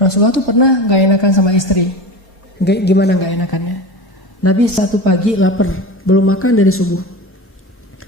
Rasulullah tuh pernah nggak enakan sama istri. Gimana nggak enakannya? Nabi satu pagi lapar, belum makan dari subuh.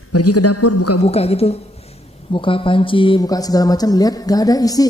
Pergi ke dapur, buka-buka gitu, buka panci, buka segala macam, lihat nggak ada isi.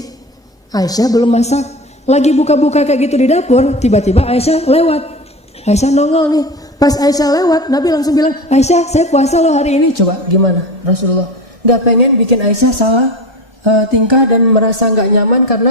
Aisyah belum masak. Lagi buka-buka kayak gitu di dapur, tiba-tiba Aisyah lewat. Aisyah nongol nih. Pas Aisyah lewat, Nabi langsung bilang, Aisyah, saya puasa loh hari ini. Coba gimana Rasulullah? Nggak pengen bikin Aisyah salah tingkah dan merasa nggak nyaman karena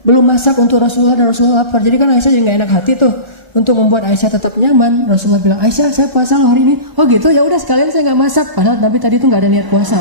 belum masak untuk Rasulullah dan Rasulullah lapar. Jadi kan Aisyah jadi nggak enak hati tuh. Untuk membuat Aisyah tetap nyaman, Rasulullah bilang, Aisyah, saya puasa loh hari ini. Oh gitu, ya udah sekalian saya nggak masak. Padahal Nabi tadi tuh nggak ada niat puasa.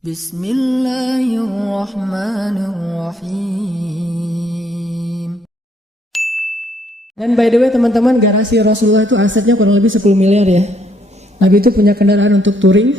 Bismillahirrahmanirrahim. Dan by the way teman-teman, garasi Rasulullah itu asetnya kurang lebih 10 miliar ya. Nabi itu punya kendaraan untuk touring,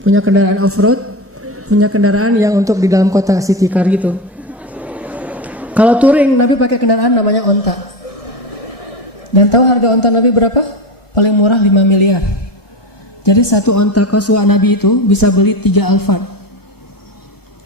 punya kendaraan off-road, punya kendaraan yang untuk di dalam kota city car gitu. Kalau touring, Nabi pakai kendaraan namanya onta. Dan tahu harga onta Nabi berapa? Paling murah 5 miliar. Jadi satu onta Qaswa Nabi itu bisa beli 3 Alphard.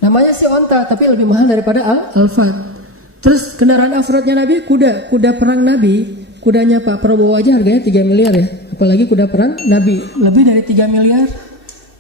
Namanya si onta, tapi lebih mahal daripada Alphard. Terus kendaraan off-roadnya Nabi, kuda perang Nabi. Kudanya Pak Prabowo aja harganya 3 miliar ya. Apalagi kuda perang Nabi, lebih dari 3 miliar.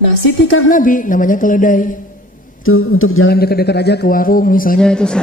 Nah, city car Nabi namanya keledai. Itu untuk jalan dekat-dekat aja ke warung misalnya itu sih.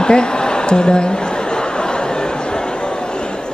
Oke, keledai.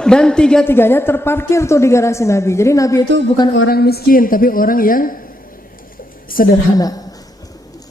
Dan tiga-tiganya terparkir tuh di garasi Nabi. Jadi Nabi itu bukan orang miskin, tapi orang yang sederhana.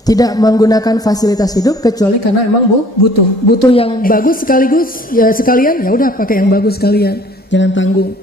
Tidak menggunakan fasilitas hidup kecuali karena emang butuh yang bagus sekaligus ya sekalian, ya udah pakai yang bagus sekalian. Jangan tanggung.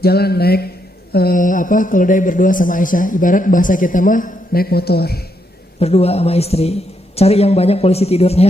Jalan naik keledai berdua sama Aisyah. Ibarat bahasa kita mah naik motor berdua sama istri. Cari yang banyak polisi tidurnya.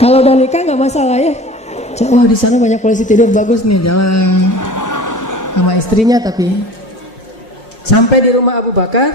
Kalau udah nikah nggak masalah ya. Oh di sana banyak polisi tidur, bagus nih, jalan sama istrinya. Tapi sampai di rumah Abu Bakar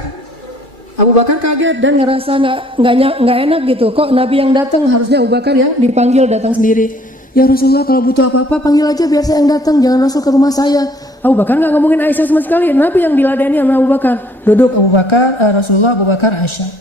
kaget dan ngerasa nggak enak gitu. Kok Nabi yang datang, harusnya Abu Bakar yang dipanggil datang sendiri. Ya Rasulullah, kalau butuh apa-apa panggil aja biar saya yang datang, jangan Rasul ke rumah saya. Abu Bakar nggak ngomongin Aisyah sama sekali. Nabi yang diladeni sama Abu Bakar. Duduk Abu Bakar, Rasulullah, Abu Bakar, Aisyah.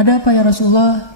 Ada apa ya Rasulullah?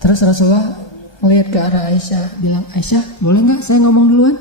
Terus Rasulullah melihat ke arah Aisyah, bilang, Aisyah, boleh nggak saya ngomong duluan?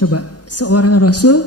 Coba, seorang Rasul,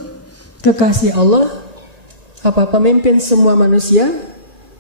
kekasih Allah, pemimpin semua manusia,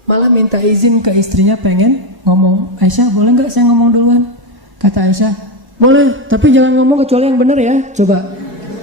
malah minta izin ke istrinya pengen ngomong. Aisyah, boleh nggak saya ngomong duluan? Kata Aisyah, boleh, tapi jangan ngomong kecuali yang benar ya. Coba,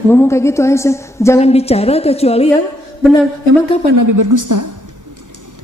ngomong kayak gitu Aisyah, jangan bicara kecuali yang benar. Emang kapan Nabi berdusta?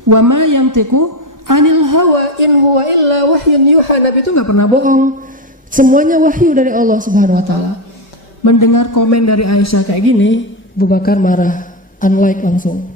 Wa ma yantiqu anil hawa in huwa illa wahyun yuha. Nabi itu nggak pernah bohong. Semuanya wahyu dari Allah Subhanahu wa taala. Mendengar komen dari Aisyah kayak gini, Abu Bakar marah, unlike langsung.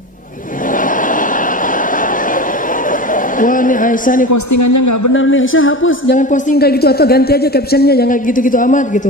Wah, ini Aisyah nih postingannya nggak benar nih. Aisyah hapus, jangan posting kayak gitu atau ganti aja captionnya, jangan gitu-gitu amat gitu.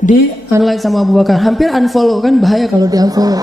Di unlike sama Abu Bakar, hampir unfollow, kan bahaya kalau di unfollow.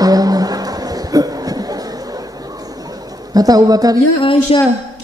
Kayaknya. Kata Abu Bakar, ya Aisyah,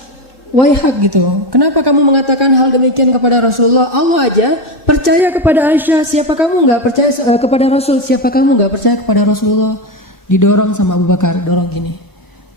waihak gitu. Kenapa kamu mengatakan hal demikian kepada Rasulullah? Allah aja percaya kepada Aisyah. Siapa kamu nggak percaya kepada Rasul? Siapa kamu nggak percaya kepada Rasulullah? Didorong sama Abu Bakar, dorong gini.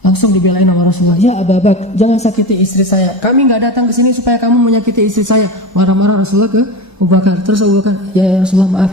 Langsung dibelain sama Rasulullah. Ya Abu Bakar, jangan sakiti istri saya. Kami nggak datang ke sini supaya kamu menyakiti istri saya. Marah-marah Rasulullah ke Abu Bakar. Terus Abu Bakar, ya Rasulullah maaf.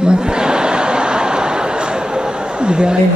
Dibelain.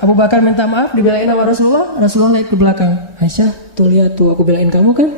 Abu Bakar minta maaf, dibelain sama Rasulullah. Rasulullah naik ke belakang. Aisyah, tuh lihat tuh, aku belain kamu kan?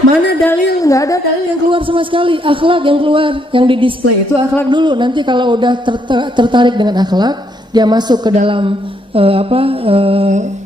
Mana dalil? Nggak ada dalil yang keluar sama sekali. Akhlak yang keluar, yang di display itu akhlak dulu. Nanti kalau udah tertarik dengan akhlak, dia masuk ke dalam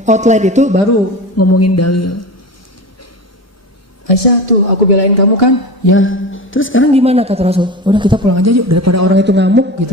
outlet itu, baru ngomongin dalil. Aisyah, tuh aku belain kamu kan? Ya. Terus sekarang gimana kata Rasul? Udah kita pulang aja yuk, daripada orang itu ngamuk gitu.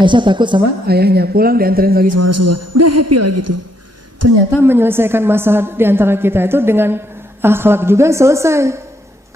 Aisyah takut sama ayahnya, pulang dianterin lagi sama Rasulullah. Udah happy lagi tuh. Ternyata menyelesaikan masalah di antara kita itu dengan akhlak juga selesai.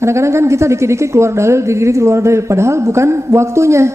Kadang-kadang kan kita dikit-dikit keluar dalil, dikit-dikit keluar dalil, padahal bukan waktunya.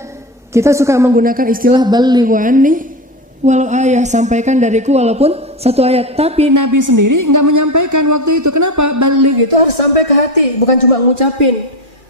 Kita suka menggunakan istilah balighu anni walau ayah, sampaikan dariku walaupun satu ayat. Tapi Nabi sendiri nggak menyampaikan waktu itu. Kenapa? Baligh itu harus sampai ke hati, bukan cuma ngucapin.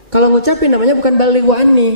Kalau ngucapin namanya bukan baligh wa anni,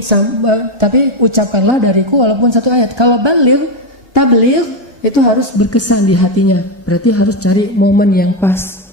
tapi ucapkanlah dariku walaupun satu ayat. Kalau baligh, tabligh itu harus berkesan di hatinya. Berarti harus cari momen yang pas.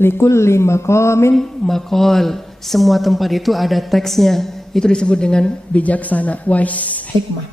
Likulli maqamin maqal. Semua tempat itu ada teksnya. Itu disebut dengan bijaksana, wise, hikmah.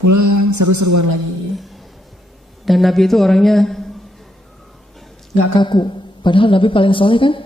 Pulang seru-seruan lagi. Dan Nabi itu orangnya gak kaku. Padahal Nabi paling soleh kan.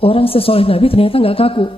Orang sesoleh Nabi ternyata gak kaku.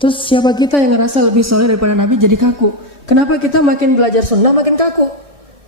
Terus siapa kita yang ngerasa lebih soleh daripada Nabi jadi kaku? Kenapa kita makin belajar sunnah makin kaku?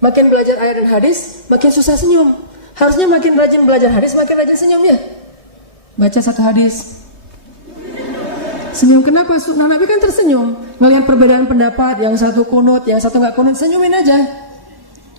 Makin belajar ayat dan hadis makin susah senyum. Harusnya makin rajin belajar hadis makin rajin senyum ya. Baca satu hadis senyum. Kenapa? Sunnah Nabi kan tersenyum. Ngelihat perbedaan pendapat, yang satu kunut, yang satu nggak kunut, senyumin aja.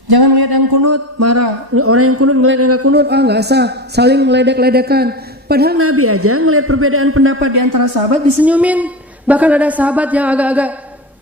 Jangan melihat yang kunut marah. Orang yang kunut ngelihat yang nggak kunut, nggak sah, saling meledek-ledekan. Padahal Nabi aja ngelihat perbedaan pendapat di antara sahabat disenyumin. Bahkan ada sahabat yang agak-agak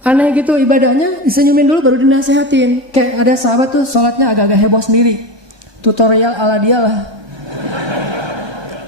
aneh gitu ibadahnya, disenyumin dulu baru dinasehatin. Kayak ada sahabat tuh sholatnya agak-agak heboh sendiri. Tutorial ala dia lah.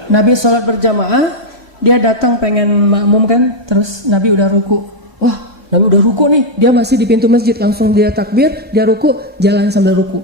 Nabi sholat berjamaah, dia datang pengen makmum kan, terus Nabi udah ruku. Wah, Nabi udah ruku nih, dia masih di pintu masjid, langsung dia takbir, dia ruku, jalan sambil ruku.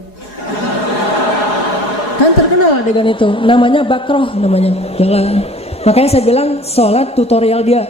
Kan terkenal adegan itu, namanya bakroh, namanya jalan. Makanya saya bilang sholat tutorial dia.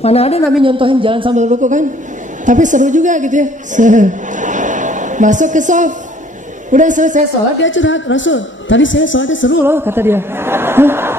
Mana ada Nabi nyontohin jalan sambil ruku kan? Tapi seru juga gitu ya. Masuk ke shaf, udah selesai sholat dia curhat, Rasul, tadi saya sholatnya seru loh, kata dia.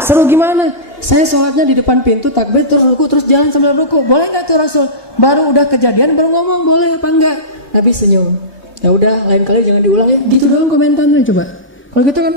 Seru gimana? Saya sholatnya di depan pintu, takbir, terus ruku, terus jalan sambil ruku. Boleh nggak tuh Rasul? Baru udah kejadian baru ngomong, boleh apa enggak? Nabi senyum. Ya udah, lain kali jangan diulang ya. Gitu doang komentarnya coba. Kalau gitu kan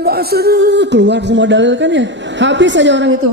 keluar semua dalil kan ya. Habis aja orang itu.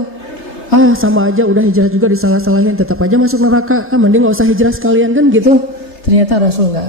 Sama aja udah hijrah juga disalah-salahin, tetap aja masuk neraka. Mending nggak usah hijrah sekalian kan gitu. Ternyata Rasul nggak.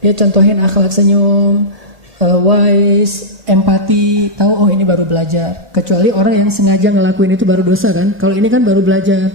Dia contohin akhlak senyum, wise, empati, tahu ini baru belajar. Kecuali orang yang sengaja ngelakuin itu baru dosa kan. Kalau ini kan baru belajar.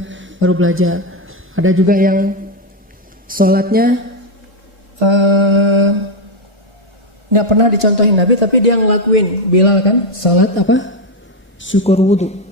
Ada juga yang sholatnya nggak pernah dicontohin Nabi, tapi dia ngelakuin. Bilal kan sholat apa? Syukur wudhu.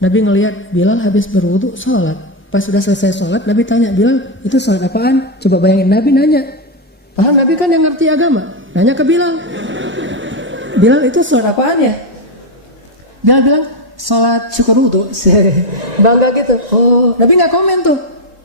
Nabi ngelihat Bilal habis berwudhu sholat. Pas sudah selesai sholat, Nabi tanya, Bilal itu sholat apaan? Coba bayangin, Nabi nanya. Padahal Nabi kan yang ngerti agama. Nanya ke Bilal, Bilal itu sholat apaan ya? Bilal bilang sholat syukur wudhu. Bangga gitu. Oh, Nabi nggak komen tuh,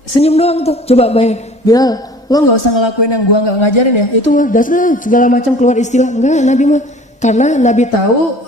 senyum doang tuh. Coba bayangin, Bilal, lo nggak usah ngelakuin yang gua nggak ngajarin ya. Itu mah dasar segala macam keluar istilah. Enggak, Nabi mah karena Nabi tahu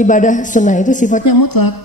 ibadah sunnah itu sifatnya mutlak.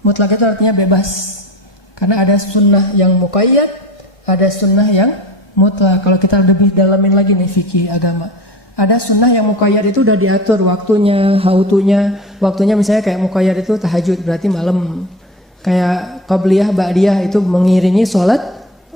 Mutlak itu artinya bebas. Karena ada sunnah yang muqayyad, ada sunnah yang mutlak. Kalau kita lebih dalamin lagi nih fikih agama, ada sunnah yang muqayyad itu udah diatur waktunya, hautunya. Waktunya misalnya kayak muqayyad itu tahajud, berarti malam. Kayak qabliyah, ba'diyah itu mengiringi sholat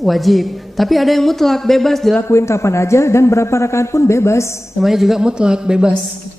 wajib. Tapi ada yang mutlak, bebas dilakuin kapan aja dan berapa rakaat pun bebas. Namanya juga mutlak, bebas.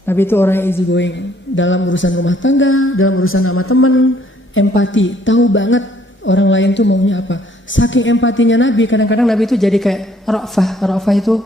Nabi itu orang yang easy going dalam urusan rumah tangga, dalam urusan sama teman, empati, tahu banget orang lain tuh maunya apa. Saking empatinya Nabi, kadang-kadang Nabi itu jadi kayak ra'fah itu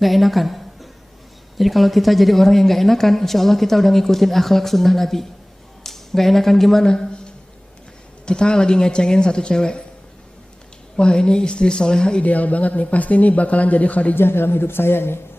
nggak enakan. Jadi kalau kita jadi orang yang nggak enakan, insya Allah kita udah ngikutin akhlak sunnah Nabi. Nggak enakan gimana? Kita lagi ngecengin satu cewek. Wah, ini istri soleha ideal banget nih, pasti nih bakalan jadi Khadijah dalam hidup saya nih.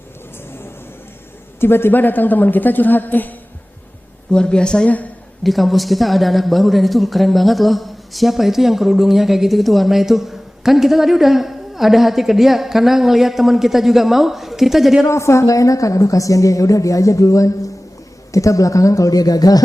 Tiba-tiba datang teman kita curhat, luar biasa ya, di kampus kita ada anak baru dan itu keren banget loh. Siapa itu yang kerudungnya kayak gitu-gitu warna itu? Kan kita tadi udah ada hati ke dia karena ngelihat teman kita juga mau, kita jadi rafah, nggak enakan. Aduh kasihan dia, udah dia aja duluan. Kita belakangan kalau dia gagal.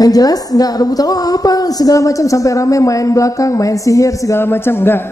Yang jelas nggak rebutan apa segala macam sampai rame main belakang, main sihir segala macam, enggak.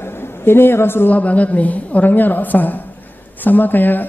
Ini Rasulullah banget nih, orangnya rafah. Sama kayak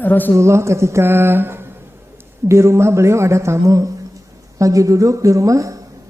Rasulullah ketika di rumah beliau ada tamu, lagi duduk di rumah,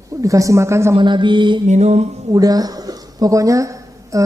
dikasih makan sama Nabi, minum, udah pokoknya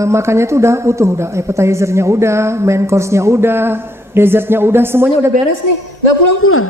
makannya itu udah utuh, udah appetizer-nya udah, main course-nya udah, dessertnya udah, semuanya udah beres nih, nggak pulang-pulang.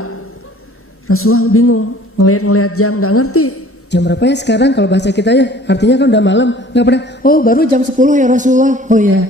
Rasulullah bingung, ngelihat jam, nggak ngerti Jam berapa ya sekarang kalau bahasa kita ya? Artinya kan udah malam. Nggak pernah, oh baru jam 10 ya Rasulullah. Oh ya,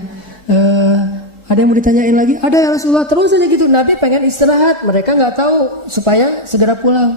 ada yang mau ditanyain lagi? Ada ya Rasulullah. Terus aja gitu. Nabi pengen istirahat. Mereka nggak tahu supaya segera pulang.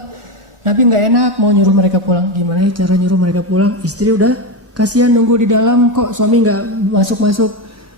Nabi nggak enak mau nyuruh mereka pulang. Gimana ya cara nyuruh mereka pulang? Istri udah kasihan nunggu di dalam kok suami nggak masuk-masuk.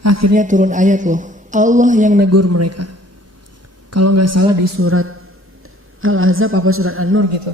Akhirnya turun ayat loh. Allah yang negur mereka. Kalau nggak salah di surat Al-Ahzab apa surat An-Nur gitu.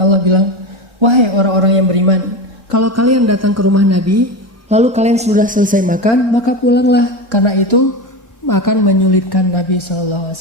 Allah bilang, wahai orang-orang yang beriman, kalau kalian datang ke rumah Nabi, lalu kalian sudah selesai makan, maka pulanglah. Karena itu akan menyulitkan Nabi SAW.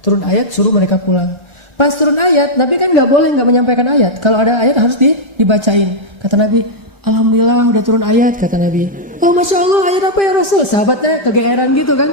Turun ayat suruh mereka pulang. Pas turun ayat, Nabi kan nggak boleh nggak menyampaikan ayat. Kalau ada ayat harus dibacain. Kata Nabi, alhamdulillah udah turun ayat. Kata Nabi, oh masya Allah ayat apa ya Rasul? Sahabatnya kegeeran gitu kan.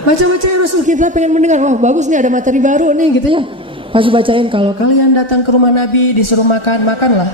Baca-baca ya Rasul, kita pengen mendengar. Wah bagus nih ada materi baru nih gitu ya. Pas bacain, kalau kalian datang ke rumah Nabi disuruh makan, makanlah.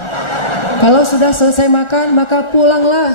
Kalau sudah selesai makan, maka pulanglah.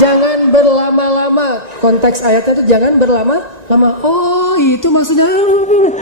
Jangan berlama-lama. Konteks ayatnya itu jangan berlama-lama. Oh itu maksudnya.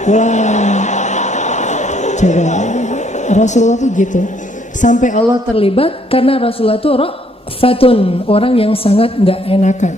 Wah. Coba Rasulullah tuh gitu. Sampai Allah terlibat karena Rasulullah tuh fatun, orang yang sangat nggak enakan.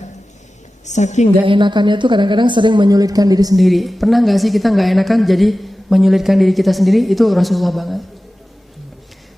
Saking nggak enakannya tuh kadang-kadang sering menyulitkan diri sendiri. Pernah nggak sih kita nggak enakan jadi menyulitkan diri kita sendiri? Itu Rasulullah banget.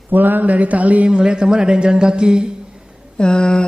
Pulang dari taklim ngelihat teman ada yang jalan kaki,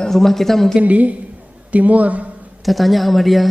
rumah kita mungkin di timur. Kita tanya sama dia,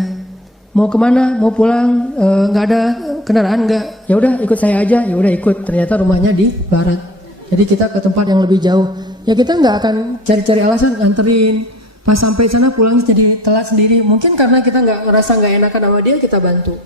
mau kemana? Mau pulang? Nggak ada kendaraan nggak? Ya udah ikut saya aja. Ya udah ikut. Ternyata rumahnya di barat. Jadi kita ke tempat yang lebih jauh. Ya kita nggak akan cari-cari alasan nganterin. Pas sampai sana pulang jadi telat sendiri. Mungkin karena kita ngerasa nggak enakan sama dia, kita bantu.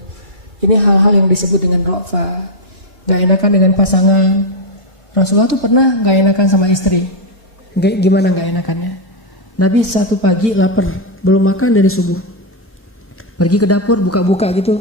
Ini hal-hal yang disebut dengan rofa. Nggak enakan dengan pasangan. Rasulullah tuh pernah nggak enakan sama istri. Gimana nggak enakannya? Nabi satu pagi lapar, belum makan dari subuh. Pergi ke dapur, buka-buka gitu.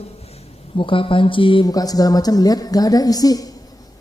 Buka panci, buka segala macam, lihat nggak ada isi.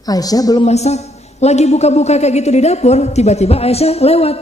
Aisyah belum masak. Lagi buka-buka kayak gitu di dapur, tiba-tiba Aisyah lewat.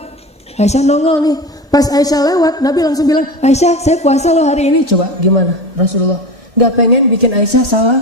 Aisyah nongol nih. Pas Aisyah lewat, Nabi langsung bilang, Aisyah saya puasa loh hari ini. Coba gimana Rasulullah? Gak pengen bikin Aisyah salah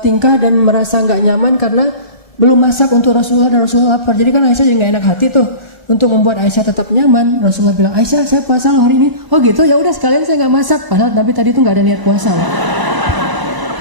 tingkah dan merasa gak nyaman karena belum masak untuk Rasulullah dan Rasulullah lapar. Jadi kan Aisyah jadi gak enak hati tuh. Untuk membuat Aisyah tetap nyaman, Rasulullah bilang, Aisyah saya puasa loh hari ini. Oh gitu, ya udah sekalian saya gak masak. Padahal Nabi tadi tuh gak ada niat puasa.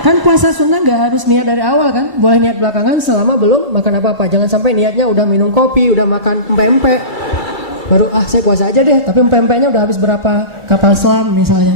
Kan puasa sunnah gak harus niat dari awal kan. Boleh niat belakangan selama belum makan apa-apa. Jangan sampai niatnya udah minum kopi, udah makan pempek, baru saya puasa aja deh, tapi pempeknya udah habis berapa kapal selam misalnya.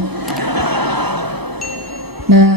Nah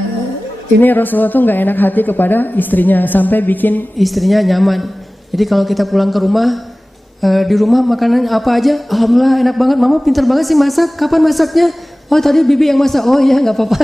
ini Rasulullah tuh nggak enak hati kepada istrinya sampai bikin istrinya nyaman. Jadi kalau kita pulang ke rumah, di rumah makanan apa aja, alhamdulillah enak banget, mama pintar banget sih masak. Kapan masaknya? Oh tadi bibi yang masak. Oh iya nggak apa-apa.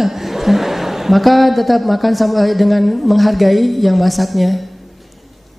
Maka tetap makan sama, dengan menghargai yang masaknya.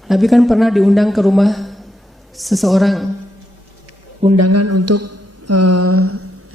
Nabi kan pernah diundang ke rumah seseorang, undangan untuk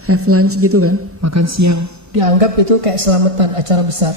have lunch gitu kan, makan siang. Dianggap itu kayak selamatan, acara besar.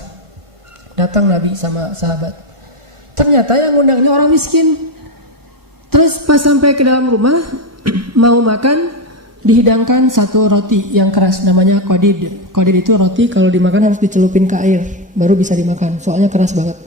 Datang Nabi sama sahabat. Ternyata yang undangnya orang miskin. Terus pas sampai ke dalam rumah mau makan, dihidangkan satu roti yang keras namanya qadid. Qadid itu roti kalau dimakan harus dicelupin ke air baru bisa dimakan, soalnya keras banget.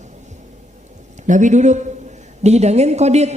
Nabi duduk, dihidangin qadid.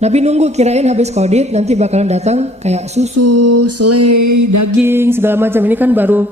Nabi nunggu, kirain habis qadid nanti bakalan datang kayak susu, selai, daging, segala macam. Ini kan baru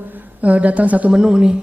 datang satu menu nih.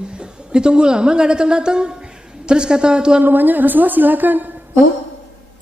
Ditunggu lama nggak datang-datang. Terus kata tuan rumahnya, Rasulullah silakan. Oh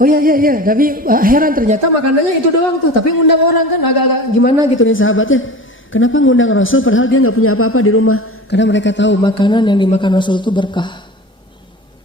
ya. Nabi heran ternyata makanannya itu doang tuh. Tapi ngundang orang kan agak-agak gimana gitu nih sahabatnya. Kenapa ngundang Rasul padahal dia nggak punya apa-apa di rumah? Karena mereka tahu makanan yang dimakan Rasul itu berkah.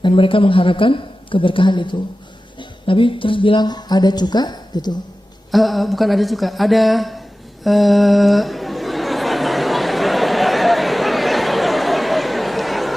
Dan mereka mengharapkan keberkahan itu. Nabi terus bilang ada cuka gitu. Bukan ada cuka, ada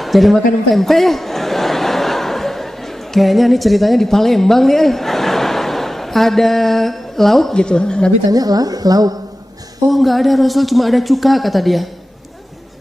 jadi makan pempek ya. Kayaknya ini ceritanya di Palembang nih. Ada lauk gitu. Nabi tanya lauk. Oh nggak ada Rasul, cuma ada cuka kata dia.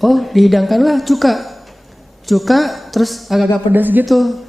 Oh dihidangkanlah cuka. Cuka terus agak-agak pedas gitu.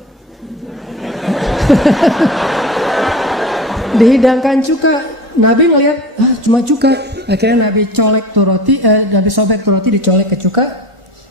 Dihidangkan cuka. Nabi ngelihat cuma cuka. Akhirnya Nabi colek tuh roti, Nabi sobek tuh roti, dicolek ke cuka,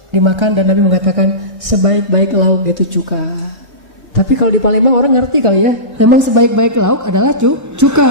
dimakan. Dan Nabi mengatakan sebaik-baik lauk itu cuka. Tapi kalau di Palembang orang ngerti kali ya, memang sebaik-baik lauk adalah cuka.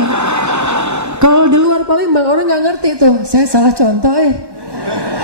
Kalau di luar Palembang orang nggak ngerti tuh, saya salah contoh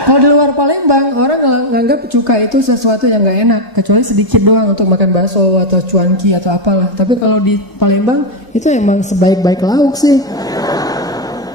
Kalau di luar Palembang orang nganggap cuka itu sesuatu yang nggak enak, kecuali sedikit doang untuk makan bakso atau cuanki atau apalah. Tapi kalau di Palembang itu emang sebaik-baik lauk sih.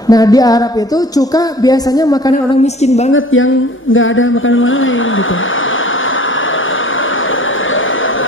Nah di Arab itu cuka biasanya makanan orang miskin banget yang nggak ada makanan lain gitu.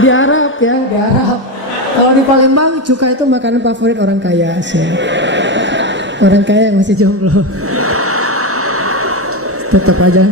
Di Arab ya, di Arab. Kalau di Palembang cuka itu makanan favorit orang kaya sih. Orang kaya yang masih jomblo. Tetap aja.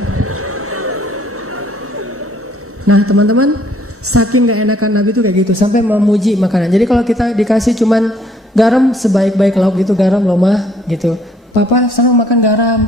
Nah teman-teman, saking gak enakan Nabi itu kayak gitu, sampai memuji makanan. Jadi kalau kita dikasih cuman garam sebaik-baik lauk gitu, garam loh mah gitu. Papa senang makan garam,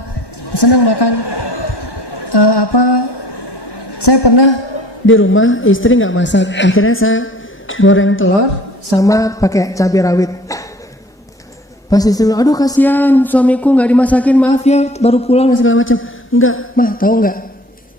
senang makan saya pernah di rumah istri nggak masak, akhirnya saya goreng telur sama pakai cabai rawit. Pas istri bilang, aduh kasihan suamiku nggak dimasakin, maaf ya baru pulang dan segala macam. Enggak, mah tahu nggak?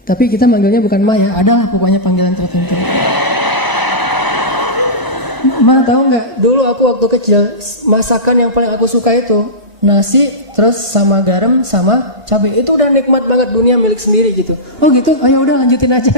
Tapi kita manggilnya bukan mah ya, adalah pokoknya panggilan tertentu. Mah tahu nggak? Dulu aku waktu kecil masakan yang paling aku suka itu nasi terus sama garam sama cabai, itu udah nikmat banget, dunia milik sendiri gitu. Oh gitu, ayo udah lanjutin aja.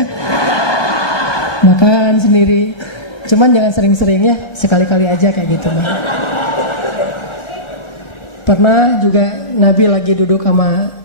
Makan sendiri. Cuman jangan sering-sering ya, sekali-kali aja kayak gitu. Pernah juga Nabi lagi duduk sama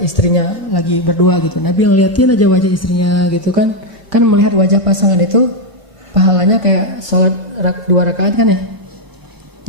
istrinya lagi berdua gitu. Nabi ngeliatin aja wajah istrinya gitu kan. Kan melihat wajah pasangan itu pahalanya kayak sholat 2 rakaat kan ya.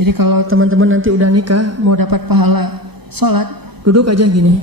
Jadi kalau teman-teman nanti udah nikah mau dapat pahala sholat, duduk aja gini.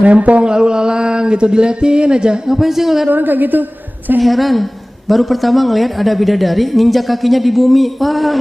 Rempong lalu lalang gitu, diliatin aja. Ngapain sih ngeliat orang kayak gitu? Saya heran. Baru pertama ngeliat ada bidadari nginjak kakinya di bumi. Wah.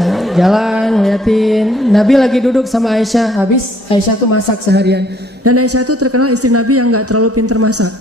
Nah, jalan ngeliatin. Nabi lagi duduk sama Aisyah. Habis Aisyah tuh masak seharian. Dan Aisyah tuh terkenal istri Nabi yang gak terlalu pintar masak.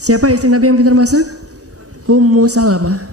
Siapa istri Nabi yang pintar masak? Ummu Salamah.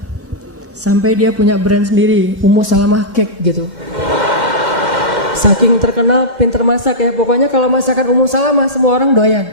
Sampai dia punya brand sendiri, Ummu Salamah Cake gitu. Saking terkenal pintar masak ya. Pokoknya kalau masakan Ummu Salamah semua orang doyan.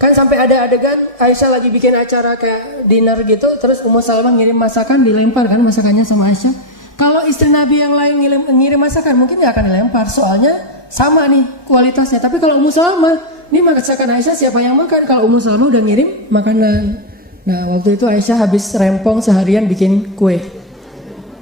Kan sampai ada adegan Aisyah lagi bikin acara kayak dinner gitu, terus Ummu Salamah ngirim masakan, dilempar kan masakannya sama Aisyah. Kalau istri Nabi yang lain ngirim masakan mungkin gak akan dilempar, soalnya sama nih kualitasnya. Tapi kalau Ummu Salamah, ini masakan Aisyah siapa yang makan? Kalau Ummu Salamah udah ngirim makanan. Nah waktu itu Aisyah habis rempong seharian bikin kue.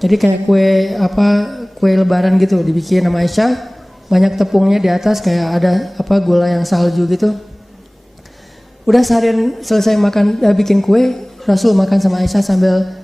Jadi kayak kue lebaran gitu dibikin sama Aisyah. Banyak tepungnya di atas, kayak ada gula yang salju gitu. Udah seharian selesai makan bikin kue, Rasul makan sama Aisyah sambil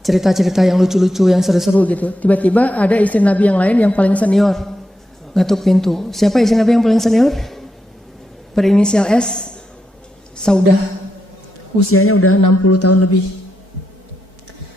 cerita-cerita yang lucu-lucu, yang seru-seru gitu. Tiba-tiba ada istri Nabi yang lain yang paling senior ngetuk pintu. Siapa istri Nabi yang paling senior? Berinisial S, Saudah. Usianya udah 60 tahun lebih.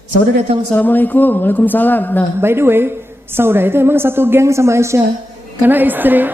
Saudah datang, Assalamualaikum. Waalaikumsalam. Nah by the way, Saudah itu emang satu geng sama Aisyah. Karena istri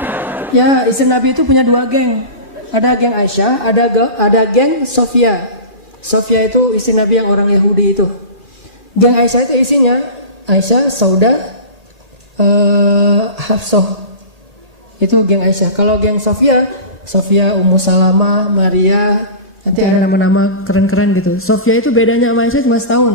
Nabi itu punya 2 geng. Ada geng Aisyah, ada geng Sofia. Sofia itu istri Nabi yang orang Yahudi itu. Geng Aisyah itu isinya Aisyah, Saudah, Hafsah. Itu geng Aisyah. Kalau geng Sofia, Ummu Salamah, Maria, nanti ada nama-nama keren-keren gitu. Sofia itu bedanya sama Aisyah cuma setahun.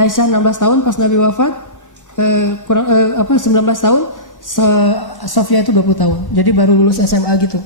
Aisyah 16 tahun pas Nabi wafat, 19 tahun. Sofia itu 20 tahun. Jadi baru lulus SMA gitu.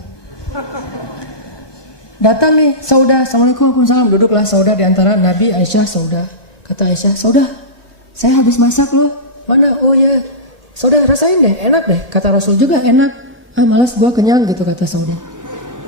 Datang nih Saudah, Assalamualaikum, Waalaikumsalam. Duduklah Saudah di antara Nabi, Aisyah, Saudah. Kata Aisyah, Saudah, saya habis masak loh. Mana? Oh ya, Saudah rasain deh, enak deh. Kata Rasul juga enak. Malas gua kenyang gitu kata Saudah.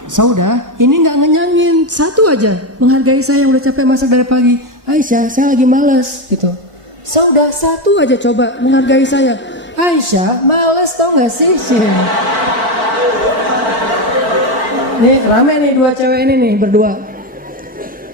Saudah, ini gak ngenyangin, satu aja. Menghargai saya yang udah capek masak dari pagi. Aisyah, saya lagi malas gitu. Saudah, satu aja coba menghargai saya. Aisyah, malas tau gak sih? Nih rame nih 2 cewek ini nih berdua.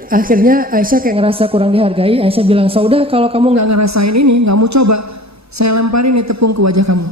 Akhirnya Aisyah kayak ngerasa kurang dihargai. Aisyah bilang, Saudah, kalau kamu gak ngerasain ini, gak mau coba, saya lemparin nih tepung ke wajah kamu.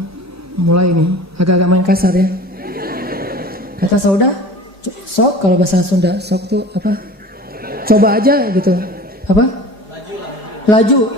Mulai nih, agak-agak main kasar ya. Kata Saudah, sok, kalau bahasa Sunda sok tuh apa? Coba aja gitu. Apa? Laju.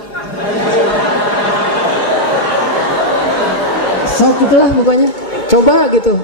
Sok itulah pokoknya. Coba gitu.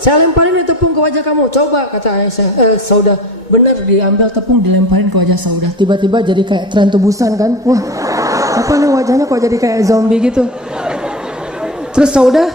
saya lemparin nih tepung ke wajah kamu, coba, kata Aisyah. Saudah, benar, diambil tepung dilemparin ke wajah Saudah. Tiba-tiba jadi kayak tren tubusan kan. Wah, apa nih wajahnya kok jadi kayak zombie gitu. Terus Saudah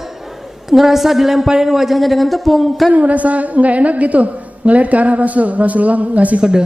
ngerasa dilemparin wajahnya dengan tepung, kan ngerasa nggak enak gitu. Ngelihat ke arah Rasulullah ngasih kode.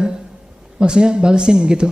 Maksudnya balesin gitu.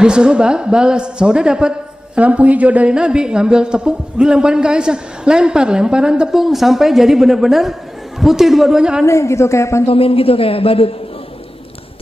Disuruh balas. Saudah dapat lampu hijau dari Nabi, ngambil tepung dilemparin ke Aisyah, lemparan tepung sampai jadi benar-benar putih dua-duanya, aneh gitu, kayak pantomin gitu, kayak badut.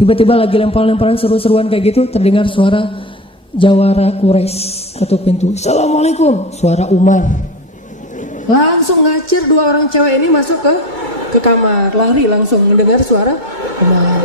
Tiba-tiba lagi lemparan seru-seruan kayak gitu, terdengar suara jawara Quraisy ketuk pintu. Assalamualaikum, suara Umar. Langsung ngacir dua orang cewek ini masuk ke kamar, lari langsung mendengar suara Umar.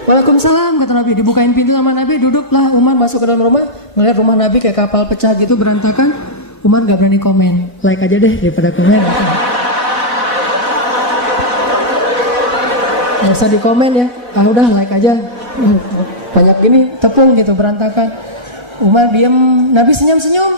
Waalaikumsalam, kata Nabi. Dibukain pintu sama Nabi, duduklah. Umar masuk ke dalam rumah, melihat rumah Nabi kayak kapal pecah gitu, berantakan. Umar gak berani komen. Like aja deh daripada komen. Gak usah di komen ya. Udah like aja. Banyak gini tepung gitu, berantakan. Umar diem, Nabi senyum-senyum.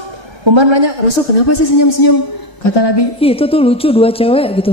Umar nanya, Rasul kenapa sih senyum-senyum? Kata Nabi, itu tuh lucu dua cewek gitu.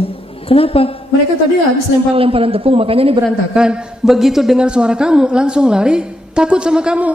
Kenapa? Mereka tadi habis lemparan tepung, makanya ini berantakan. Begitu dengar suara kamu, langsung lari, takut sama kamu.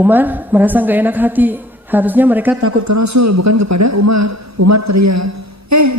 Umar merasa gak enak hati. Harusnya mereka takut ke Rasul, bukan kepada Umar. Umar teriak,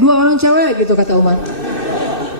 dua orang cewek gitu, kata Umar.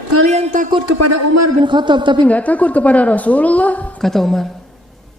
Kalian takut kepada Umar bin Khattab, tapi gak takut kepada Rasulullah, kata Umar.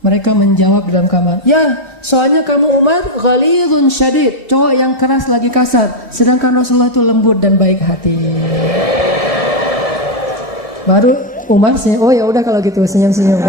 Mereka menjawab dalam kamar, ya, soalnya kamu Umar ghalidun syadid, cowok yang keras lagi kasar, sedangkan Rasulullah itu lembut dan baik hati. Baru Umar sih, oh ya udah kalau gitu, senyum-senyum.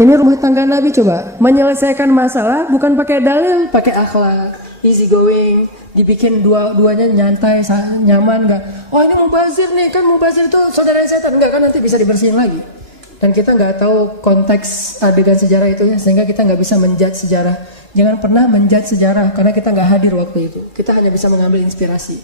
Ini rumah tangga Nabi, coba menyelesaikan masalah bukan pakai dalil, pakai akhlak, easy going, dibikin dua-duanya nyantai, nyaman, enggak. Oh ini mubazir nih, kan mubazir itu saudara setan, enggak kan nanti bisa dibersihin lagi. Dan kita nggak tahu konteks adegan sejarah itu ya, sehingga kita nggak bisa menjudge sejarah. Jangan pernah menjudge sejarah karena kita nggak hadir waktu itu. Kita hanya bisa mengambil inspirasi.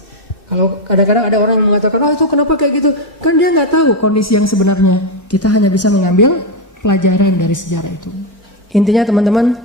Kalau kadang-kadang ada orang yang mengatakan, itu kenapa kayak gitu? Kan dia nggak tahu kondisi yang sebenarnya. Kita hanya bisa mengambil pelajaran dari sejarah itu. Intinya teman-teman,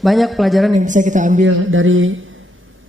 banyak pelajaran yang bisa kita ambil dari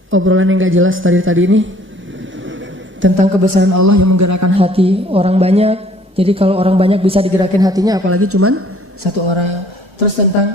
obrolan yang nggak jelas tadi ini tentang kebesaran Allah yang menggerakkan hati orang banyak. Jadi kalau orang banyak bisa digerakin hatinya, apalagi cuman satu orang. Terus tentang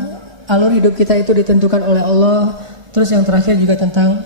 alur hidup kita itu ditentukan oleh Allah. Terus yang terakhir juga tentang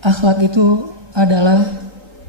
akhlak itu adalah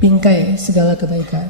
bingkai segala kebaikan.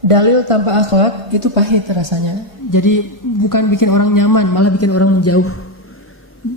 Dalil tanpa akhlak itu pahit rasanya. Jadi bukan bikin orang nyaman, malah bikin orang menjauh.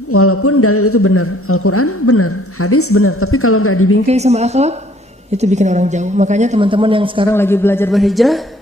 Walaupun dalil itu benar, Al-Quran benar, hadis benar, tapi kalau nggak dibingkai sama akhlak, itu bikin orang jauh. Makanya teman-teman yang sekarang lagi belajar berhijrah,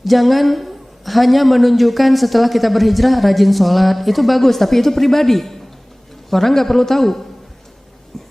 jangan hanya menunjukkan setelah kita berhijrah rajin sholat, itu bagus, tapi itu pribadi. Orang nggak perlu tahu.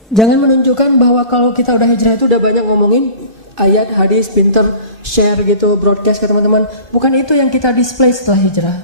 Jangan menunjukkan bahwa kalau kita udah hijrah itu udah banyak ngomongin ayat, hadis, pinter, share gitu, broadcast ke teman-teman. Bukan itu yang kita display setelah hijrah.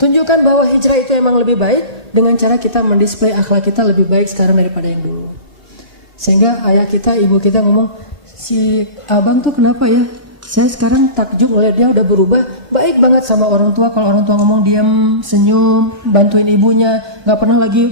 Tunjukkan bahwa hijrah itu emang lebih baik dengan cara kita mendisplay akhlak kita lebih baik sekarang daripada yang dulu. Sehingga ayah kita, ibu kita ngomong, si abang tuh kenapa ya? Saya sekarang takjub melihat dia udah berubah, baik banget sama orang tua. Kalau orang tua ngomong diam, senyum, bantuin ibunya, nggak pernah lagi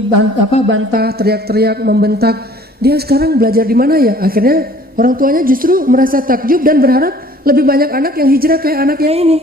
bantah, teriak-teriak, membentak. Dia sekarang belajar di mana ya? Akhirnya orang tuanya justru merasa takjub dan berharap lebih banyak anak yang hijrah kayak anaknya ini.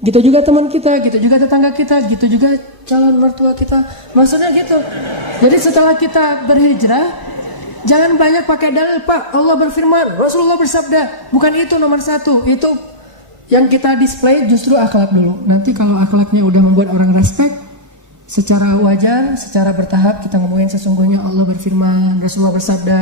Gitu juga teman kita, gitu juga tetangga kita, gitu juga calon mertua kita. Maksudnya gitu. Jadi setelah kita berhijrah, jangan banyak pakai dalil, Pak. Allah berfirman, Rasulullah bersabda. Bukan itu nomor satu. Itu yang kita display justru akhlak dulu. Nanti kalau akhlaknya udah membuat orang respect, secara wajar, secara bertahap kita ngomongin sesungguhnya Allah berfirman, Rasulullah bersabda.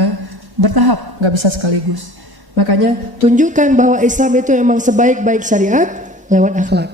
Bertahap, nggak bisa sekaligus. Makanya tunjukkan bahwa Islam itu emang sebaik-baik syariat lewat akhlak,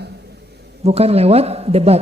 bukan lewat debat.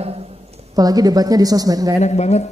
Apalagi debatnya di sosmed, nggak enak banget.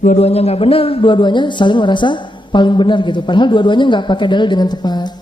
Dua-duanya nggak benar, dua-duanya saling merasa paling benar gitu. Padahal dua-duanya nggak pakai dalil dengan tepat.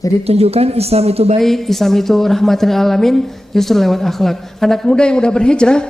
Jadi tunjukkan Islam itu baik, Islam itu rahmatan lil alamin, justru lewat akhlak. Anak muda yang udah berhijrah,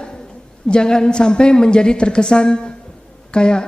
jangan sampai menjadi terkesan kayak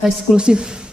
eksklusif,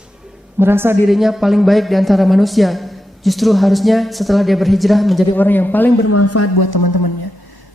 merasa dirinya paling baik di antara manusia. Justru harusnya setelah dia berhijrah menjadi orang yang paling bermanfaat buat teman-temannya.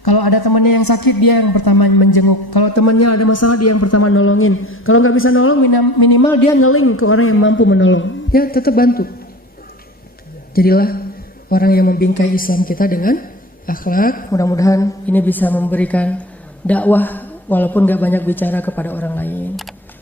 Kalau ada temannya yang sakit, dia yang pertama menjenguk. Kalau temannya ada masalah, dia yang pertama nolongin. Kalau nggak bisa nolong, minimal dia ngeling ke orang yang mampu menolong. Ya, tetap bantu. Jadilah orang yang membingkai Islam kita dengan akhlak. Mudah-mudahan ini bisa memberikan dakwah walaupun nggak banyak bicara kepada orang lain.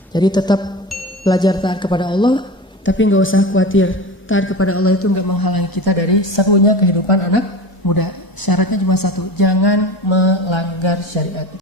Jadi tetap belajar taat kepada Allah, tapi nggak usah khawatir. Taat kepada Allah itu nggak menghalangi kita dari serunya kehidupan anak muda. Syaratnya cuma satu, jangan melanggar syariat. Itu